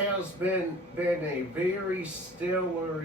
has been a very stellar,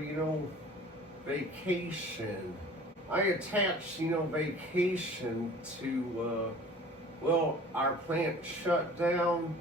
vacation. I attach, vacation to, our plant shut down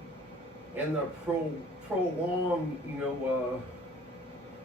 and the prolonged,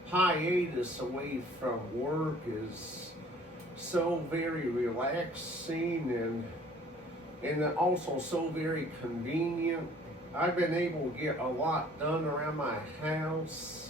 hiatus away from work is so very relaxing and also so very convenient. I've been able to get a lot done around my house.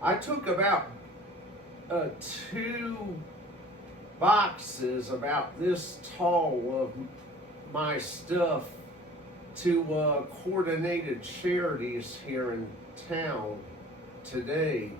I took about 2 boxes about this tall of my stuff to coordinated charities here in town today.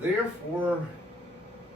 Therefore,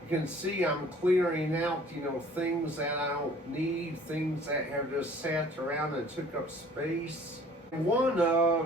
you can see I'm clearing out, things that I don't need, things that have just sat around and took up space. One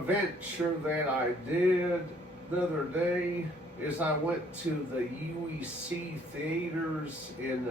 venture that I did the other day is I went to the UEC theaters in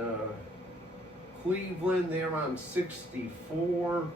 Cleveland, there on 64.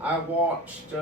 I watched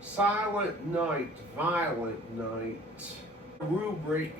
Silent Night, Violent Night. The rubric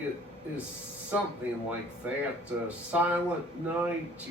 is something like that. Silent Night,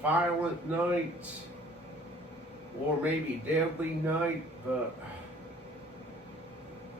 Violent Night, or maybe Deadly Night, but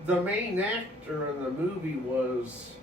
the main actor in the movie was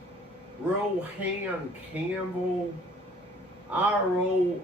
Rohan Campbell, Rohan.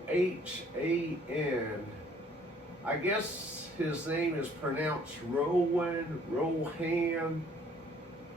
I guess his name is pronounced Rohan.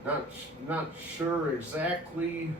Not sure exactly.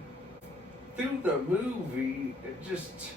Through the movie, it just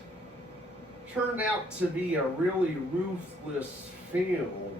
turned out to be a really ruthless film.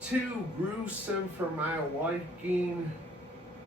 Too gruesome for my liking.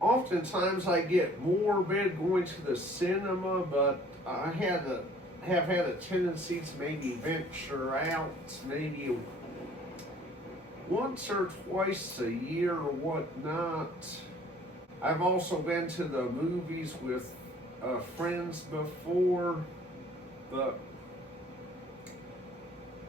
Oftentimes I get morbid going to the cinema, but I have had a tendency to maybe venture out, maybe once or twice a year or whatnot. I've also been to the movies with friends before, but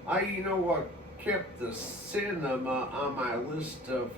I, kept the cinema on my list of,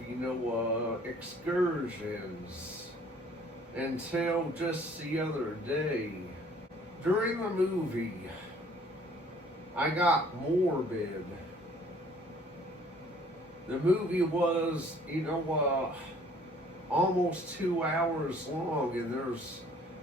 excursions until just the other day. During the movie, I got morbid. The movie was, almost 2 hours long, and there's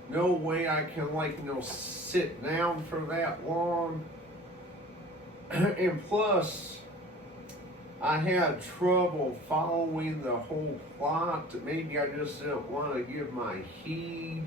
no way I can, sit down for that long. And plus, I had trouble following the whole plot. Maybe I just didn't want to give my heed,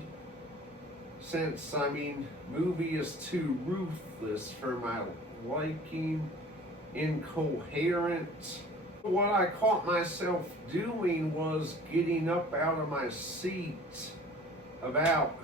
since, movie is too ruthless for my liking, incoherent. What I caught myself doing was getting up out of my seat about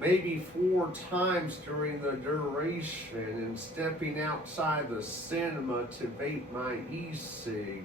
maybe 4 times during the duration and stepping outside the cinema to vape my e-cig.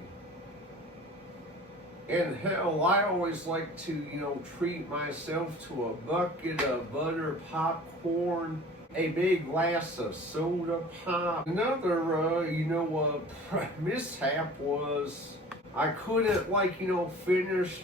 And hell, I always like to, treat myself to a bucket of butter popcorn, a big glass of soda pop. Another, mishap was I couldn't, finish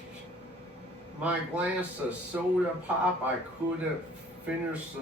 my glass of soda pop. I couldn't finish,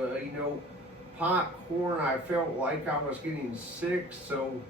popcorn. I felt like I was getting sick, so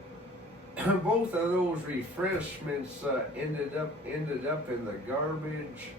both of those refreshments ended up in the garbage.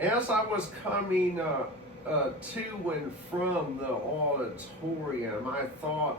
As I was coming to and from the auditorium, I thought,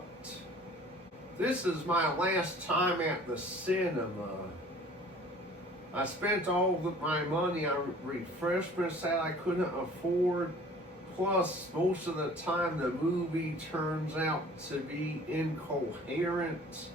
this is my last time at the cinema. I spent all my money on refreshments that I couldn't afford. Plus, most of the time the movie turns out to be incoherent,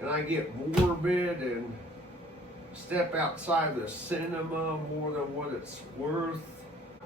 and I get morbid and step outside the cinema more than what it's worth.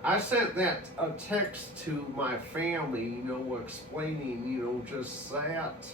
I sent a text to my family, explaining, just that.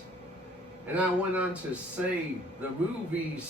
And I went on to say the movie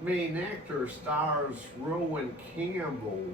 main actor stars Rohan Campbell.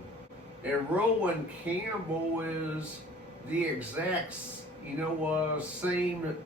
And Rohan Campbell is the exact, same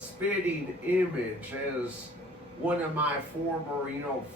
spitting image as one of my former,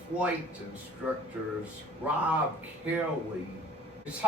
flight instructors, Rob Kelly. It's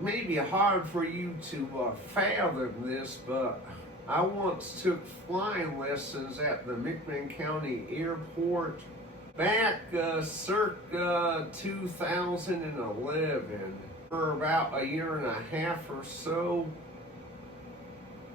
maybe hard for you to fathom this, but I once took flying lessons at the McMinn County Airport back circa 2011 for about a year and a half or so.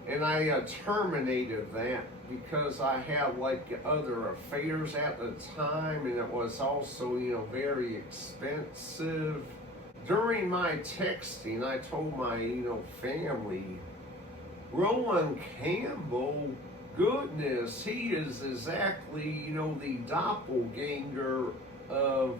And I terminated that because I had like other affairs at the time, and it was also, very expensive. During my texting, I told my, family, Roland Campbell, goodness, he is exactly, the doppelganger of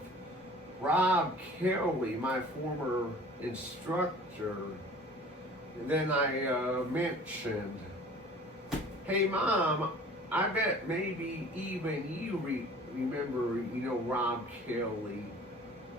Rob Kelly, my former instructor. And then I mentioned, hey Mom, I bet maybe even you remember, Rob Kelly.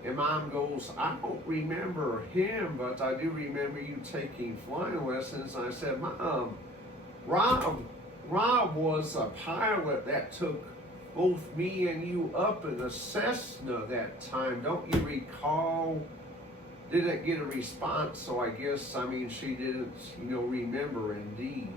And Mom goes, I don't remember him, but I do remember you taking flying lessons. And I said, Mom, Rob was a pilot that took both me and you up in a Cessna that time. Don't you recall? Didn't get a response, so I guess, she didn't, remember indeed.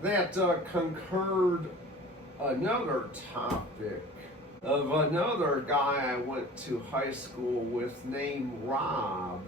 That concurred another topic of another guy I went to high school with named Rob.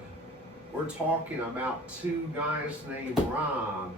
We're talking about two guys named Rob.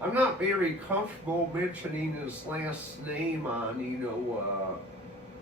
I'm not very comfortable mentioning his last name on,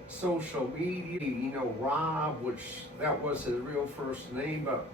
social media, Rob, which that was his real first name, but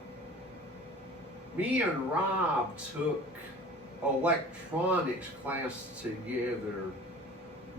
me and Rob took electronics class together.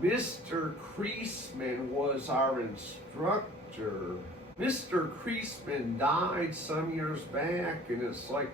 Mr. Creasman was our instructor. Mr. Creasman died some years back, and it's like,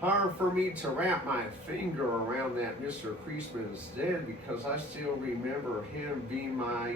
hard for me to wrap my finger around that Mr. Creasman is dead, because I still remember him being my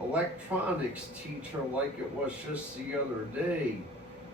electronics teacher like it was just the other day,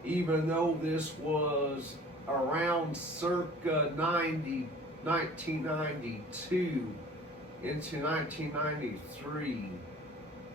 even though this was around circa 1992 into 1993.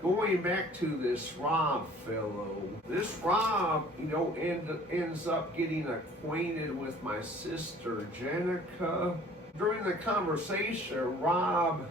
Going back to this Rob fellow, this Rob, ends up getting acquainted with my sister Jenica. During the conversation, Rob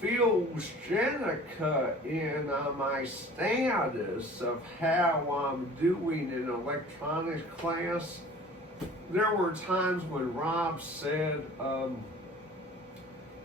fills Jenica in on my status of how I'm doing in electronics class. There were times when Rob said,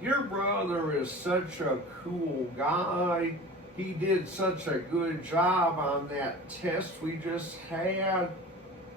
your brother is such a cool guy. He did such a good job on that test we just had.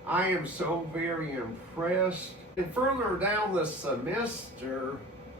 I am so very impressed. And further down the semester,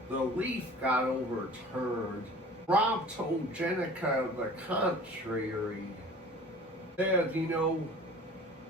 the leaf got overturned. Rob told Jenica the contrary. Said,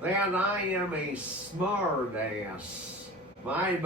that I am a smart ass. My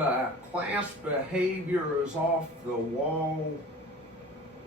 class behavior is off the wall,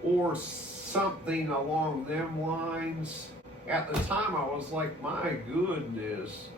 or something along them lines. At the time, I was like, my goodness.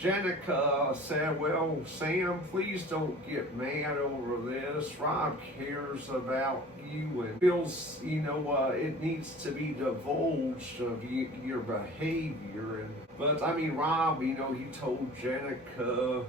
Jenica said, well, Sam, please don't get mad over this. Rob cares about you and feels, it needs to be divulged of your behavior. But Rob, he told Jenica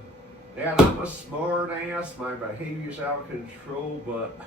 that I'm a smart ass, my behavior's out of control, but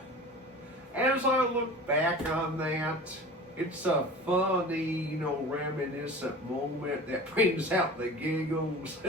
as I look back on that, it's a funny, reminiscent moment that brings out the giggles.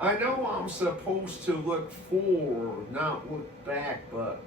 I know I'm supposed to look forward, not look back, but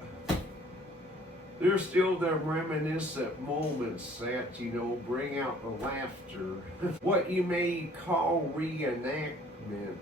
there's still the reminiscent moments that, bring out the laughter. What you may call reenactment,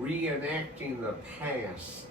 reenacting the past.